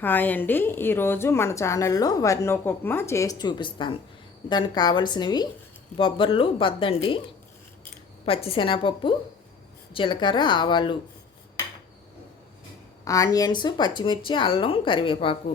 Hi అండి, ఈరోజు మన ఛానల్లో వరినొక ఉప్మా చేసి చూపిస్తాను. దానికి కావలసినవి బొబ్బర్లు బద్దండి, పచ్చిశనగపప్పు, జీలకర్ర, ఆవాలు, ఆనియన్స్, పచ్చిమిర్చి, అల్లం, కరివేపాకు,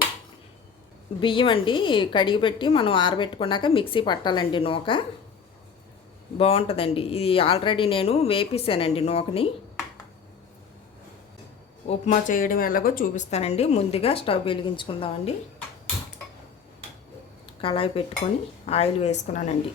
బియ్యం అండి. కడిగి పెట్టి మనం ఆరబెట్టుకున్నాక మిక్సీ పట్టాలండి. నూక బాగుంటుందండి. ఇది ఆల్రెడీ నేను వేపిస్తానండి నూకని. ఉప్మా చేయడం ఎలాగో చూపిస్తానండి. ముందుగా స్టవ్ వెలిగించుకుందామండి. కళాయి పెట్టుకొని ఆయిల్ వేసుకున్నానండి.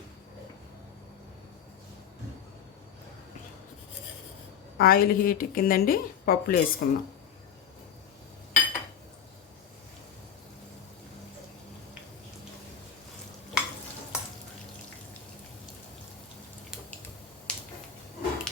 ఆయిల్ హీట్ ఎక్కిందండి. పప్పులు వేసుకుందాం.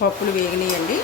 పప్పులు వేగినాయండి.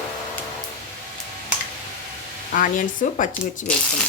ఆనియన్స్, పచ్చిమిర్చి వేసుకున్నాం.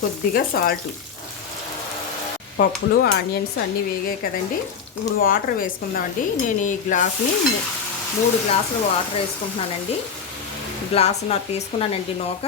కొద్దిగా సాల్ట్. పప్పులు, ఆనియన్స్ అన్నీ వేగాయి కదండి. ఇప్పుడు వాటర్ వేసుకుందామండి. నేను ఈ గ్లాస్ని 3 గ్లాసులు వాటర్ వేసుకుంటున్నానండి. గ్లాసు నాకు తీసుకున్నానండి నూక.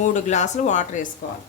3 గ్లాసులు వాటర్ వేసుకోవాలి.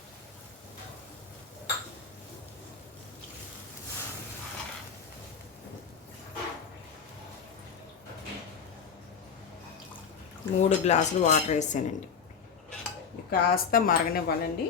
మూడు గ్లాసులు వాటర్ వేసానండి. కాస్త మరగనివ్వాలండి.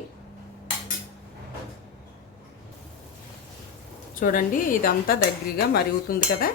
చూడండి, ఇదంతా దగ్గరగా మరుగుతుంది కదా.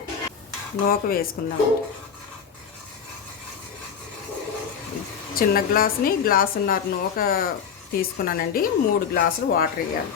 నూక వేసుకుందామండి. చిన్న గ్లాసుని గ్లాసున్నర నూక తీసుకున్నానండి. 3 గ్లాసులు వాటర్ వేయాలి.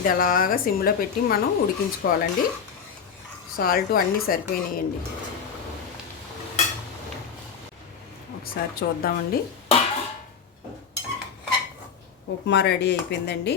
ఇది అలాగా సిమ్లో పెట్టి మనం ఉడికించుకోవాలండి. సాల్ట్ అన్నీ సరిపోయినాయండి. ఒకసారి చూద్దామండి. ఉప్మా రెడీ అయిపోయిందండి.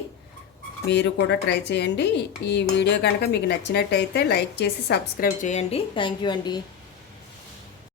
మీరు కూడా ట్రై చేయండి. ఈ వీడియో కనుక మీకు నచ్చినట్టయితే లైక్ చేసి సబ్స్క్రైబ్ చేయండి. థ్యాంక్ యూ అండి.